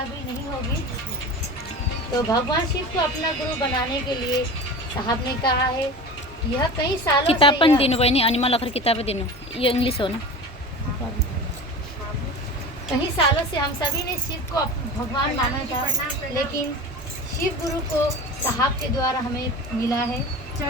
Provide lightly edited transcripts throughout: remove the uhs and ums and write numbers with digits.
शिक्षा भी नहीं होगी। तो भगवान शिव को अपना गुरु बनाने के लिए साहब ने कहा है, यह कई सालों किताब से पण दिनु बहिनी आणि मला खरं किताब दिनु ये इंग्लिश हो ना। कई सालों से हम सभी ने शिव को भगवान माना था, लेकिन शिव गुरु को साहब के द्वारा हमें मिला है।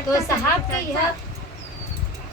तो साहब के यह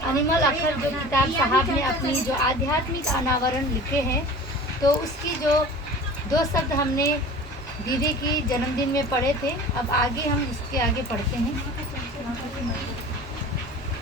अनिमल अक्षर जो किताब साहब ने अपनी जो आध्यात्मिक अनावरण लिखे हैं, तो उसकी जो 2 शब्द हमने दीदी की जन्मदिन में पढ़े थे, अब आगे हम इसके आगे पढ़ते हैं।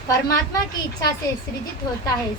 परमात्मा की इच्छा से सृजित होता है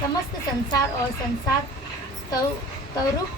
समस्त संसार, और संसार तवरुक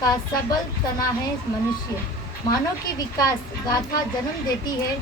का सबल तना है मनुष्य। मानव की विकास गाथा जन्म देती है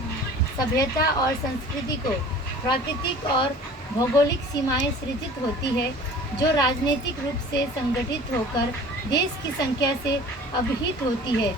सभ्यता और संस्कृति को। प्राकृतिक और भौगोलिक सीमाएं सृजित होती है, जो राजनीतिक रूप से संगठित होकर देश की संख्या से अभिहित होती है।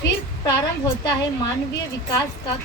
फिर प्रारंभ होता है मानवीय विकास का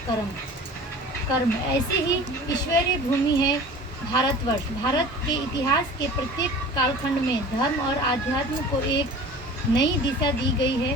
कर्म। ऐसी ही ईश्वरीय भूमि है भारतवर्ष। भारत के इतिहास के प्रत्येक कालखंड में धर्म और आध्यात्म को एक नई दिशा दी गई है।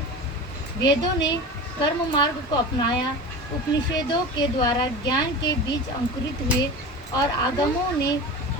वेदों ने कर्म मार्ग को अपनाया, उपनिषदों के द्वारा ज्ञान के बीज अंकुरित हुए, और आगमों ने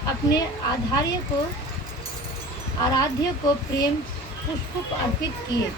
अपने आराध्य को प्रेम पुष्प अर्पित किए।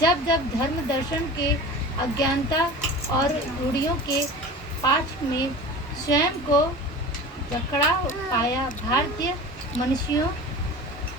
जब जब धर्म दर्शन के अज्ञानता और रूढ़ियों के पाठ में स्वयं को जकड़ा पाया, भारतीय मनुष्यों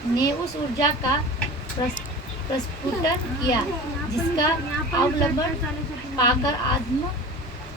ने उस ऊर्जा का प्रस्फुटन किया, जिसका अवलंबन पाकर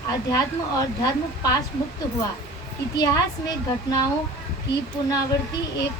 आध्यात्म और धर्म पाश मुक्त हुआ। इतिहास में घटनाओं की पुनरावृत्ति एक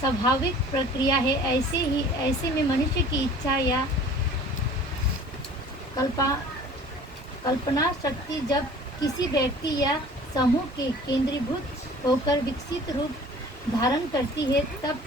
स्वाभाविक प्रक्रिया है। ऐसे में मनुष्य की इच्छा या कल्पना शक्ति जब किसी व्यक्ति या समूह के केंद्रीभूत होकर विकसित रूप धारण करती है, तब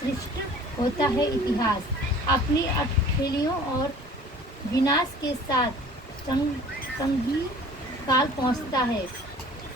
सृष्ट होता है इतिहास। अपनी अटखेलियों और विनाश के साथ संगीत काल पहुंचता है।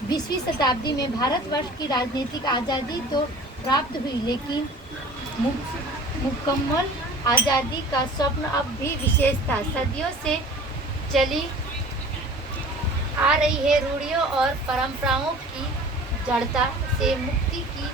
20वीं शताब्दी में भारतवर्ष की राजनीतिक आज़ादी तो प्राप्त हुई, लेकिन मुकम्मल आज़ादी का स्वप्न अब भी विशेष था। सदियों से चली आ रही है रूढ़ियों और परंपराओं की जड़ता से मुक्ति की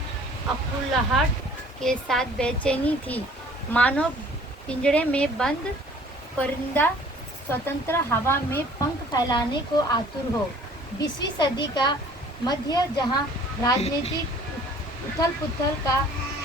अकुलाहट के साथ बेचैनी थी, मानो पिंजरे में बंद परिंदा स्वतंत्र हवा में पंख फैलाने को आतुर हो। 20वीं सदी का मध्य, जहां राजनीतिक उथल-पुथल का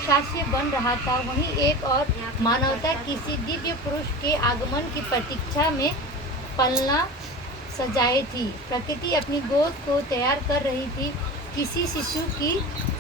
शास्य बन रहा था, वहीं एक और मानवता किसी दिव्य पुरुष के आगमन की प्रतीक्षा में पलना सजाए थी। प्रकृति अपनी गोद को तैयार कर रही थी किसी शिशु की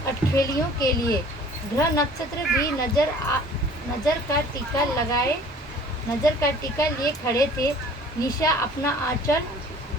अटखेलियों के लिए। ग्रह नक्षत्र भी नजर का टीका लिए खड़े थे। निशा अपना आंचल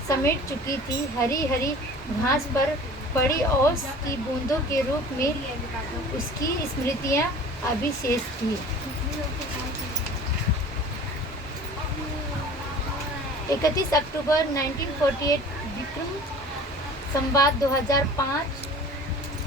समेट चुकी थी। हरी हरी घास पर पड़ी ओस की बूंदों के रूप में उसकी स्मृतियां अभी शेष थी। 31 अक्टूबर 1948 विक्रम संवत 2005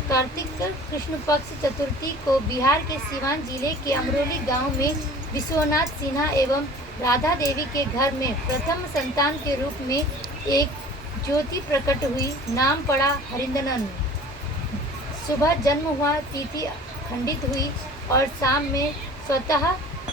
कार्तिक कृष्ण पक्ष चतुर्थी को बिहार के सीवान जिले के अमरोली गांव में विश्वनाथ सिन्हा एवं राधा देवी के घर में प्रथम संतान के रूप में एक ज्योति प्रकट हुई। नाम पड़ा हरिंदरन। सुबह जन्म हुआ, तिथि खंडित हुई और शाम में स्वतः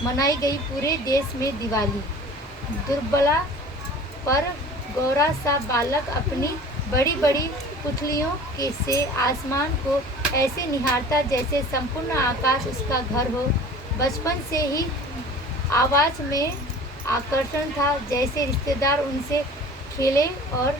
मनाई गई पूरे देश में दिवाली। दुर्बला पर गौरा सा बालक अपनी बड़ी बड़ी पुतलियों के से आसमान को ऐसे निहारता जैसे संपूर्ण आकाश उसका घर हो। बचपन से ही आवाज़ में आकर्षण था, जैसे रिश्तेदार उनसे खेले और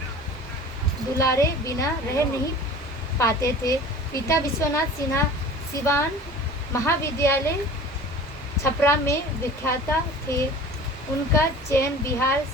दुलारे बिना रह नहीं पाते थे। पिता विश्वनाथ सिन्हा सिवान महाविद्यालय छपरा में विख्यात थे। उनका चयन बिहार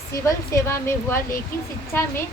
सिविल सेवा में हुआ, लेकिन शिक्षा में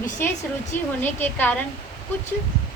विशेष रुचि होने के कारण कुछ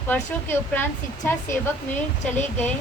वर्षों के उपरांत शिक्षा सेवक में चले गए।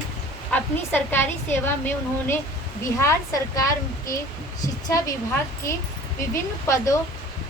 अपनी सरकारी सेवा में उन्होंने बिहार सरकार के शिक्षा विभाग के विभिन्न पदों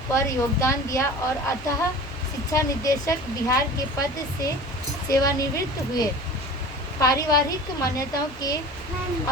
पर योगदान दिया और अतः शिक्षा निदेशक बिहार के पद से सेवानिवृत्त हुए। पारिवारिक मान्यताओं के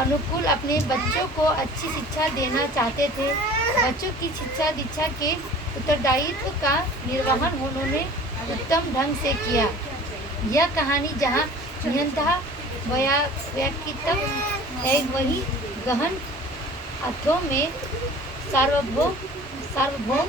अनुकूल अपने बच्चों को अच्छी शिक्षा देना चाहते थे। बच्चों की शिक्षा दीक्षा के उत्तरदायित्व का निर्वहन उन्होंने उत्तम ढंग से किया। यह कहानी जहाँ नियंतः व्यक्तित्व है, वही गहन अर्थों में सार्वभौम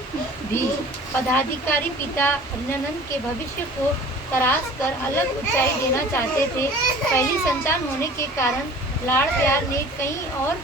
भी। पदाधिकारी पिता अभिनंदन के भविष्य को तराश कर अलग ऊंचाई देना चाहते थे। पहली संतान होने के कारण लाड़ प्यार ने कई और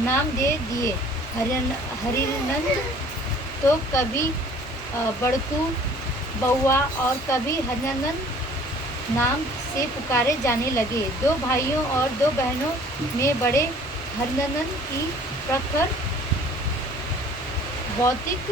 नाम दे दिए। हरिनंद तो कभी बड़कू बउआ और कभी हरिनंदन नाम से पुकारे जाने लगे। 2 भाइयों और 2 बहनों में बड़े हरिनंदन की प्रखर बौद्धिक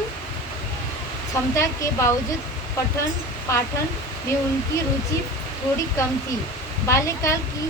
क्षमता के बावजूद पठन पाठन में उनकी रुचि थोड़ी कम थी। बाल्यकाल की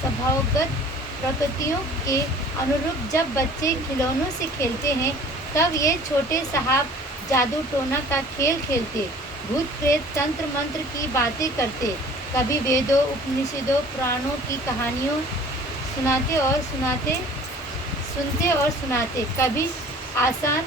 स्वभावगत प्रकृतियों के अनुरूप जब बच्चे खिलौनों से खेलते हैं, तब ये छोटे साहब जादू टोना का खेल खेलते, भूत प्रेत तंत्र मंत्र की बातें करते, कभी वेदों उपनिषदों पुराणों की कहानियों सुनते और सुनाते, कभी आसन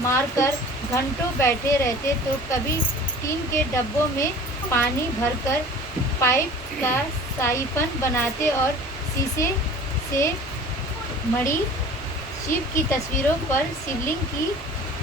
मारकर घंटों बैठे रहते, तो कभी टीन के डब्बों में पानी भरकर पाइप का साइफन बनाते और शीशे से मढ़ी शिव की तस्वीरों पर शिवलिंग की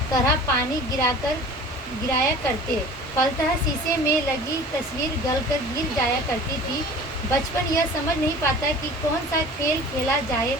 तरह पानी गिराया करते। फलतः शीशे में लगी तस्वीर गलकर गिर जाया करती थी। बचपन यह समझ नहीं पाता कि कौन सा खेल खेला जाए,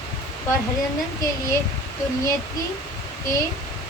पर हरिनंदन के लिए तो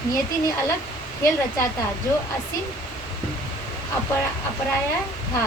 नियति ने अलग खेल रचा था, जो असीम अपराया था।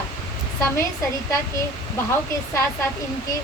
समय सरिता के बहाव के साथ साथ इनके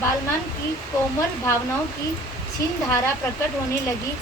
बालमन की कोमल भावनाओं की क्षीण धारा प्रकट होने लगी,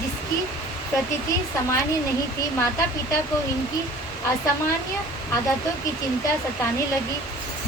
जिसकी प्रतीति सामान्य नहीं थी। माता पिता को इनकी असामान्य आदतों की चिंता सताने लगी।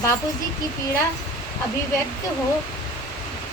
बापूजी की पीड़ा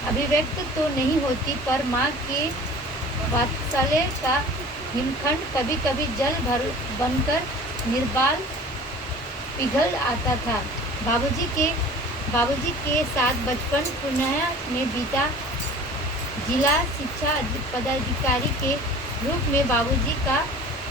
अभिव्यक्त तो नहीं होती, पर माँ के वात्सल्य का हिमखंड कभी कभी जल बनकर निर्बाल पिघल आता था। बाबूजी के साथ बचपन पुनः में बीता। जिला शिक्षा पदाधिकारी के रूप में बाबूजी का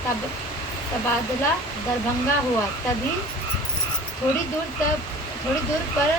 तबादला दरभंगा हुआ। तभी थोड़ी दूर पर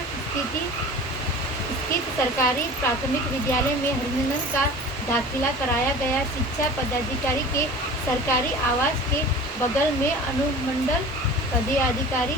स्थित सरकारी प्राथमिक विद्यालय में हरिनंदन का दाखिला कराया गया। शिक्षा पदाधिकारी के सरकारी आवास के बगल में अनुमंडल पदाधिकारी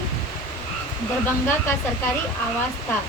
दरभंगा का सरकारी आवास था।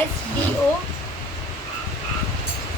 SDO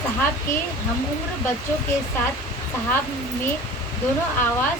साहब के हमउम्र बच्चों के साथ साहब में दोनों आवास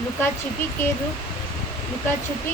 लुका छुपी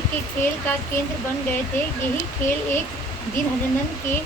के खेल का केंद्र बन गए थे। यही खेल एक दिन हरिनंदन के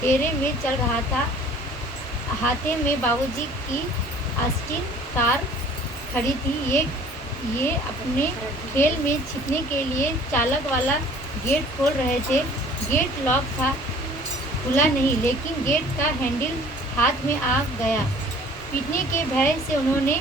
डेरे में चल रहा था। हाथे में बाबूजी की आस्टीन कार खड़ी थी। ये अपने खेल में छिपने के लिए चालक वाला गेट खोल रहे थे। गेट लॉक था, खुला नहीं, लेकिन गेट का हैंडल हाथ में आ गया। पीटने के भय से उन्होंने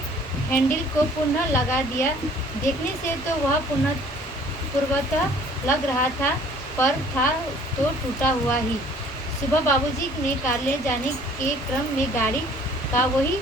हैंडल को पुनः लगा दिया। देखने से तो वह पूर्वतः लग रहा था, पर था तो टूटा हुआ ही। सुबह बाबूजी ने कार्यालय जाने के क्रम में गाड़ी का वही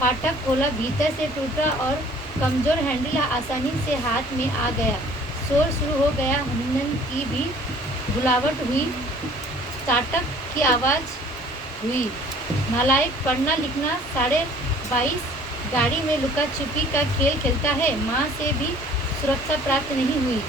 फाटक खोला। भीतर से टूटा और कमज़ोर हैंडल आसानी से हाथ में आ गया। शोर शुरू हो गया। हरिनंदन की भी बुलावट हुई, ताटक की आवाज़ हुई। नालायक, पढ़ना लिखना 22.5 गाड़ी में लुका छुपी का खेल खेलता है। माँ से भी सुरक्षा प्राप्त नहीं हुई।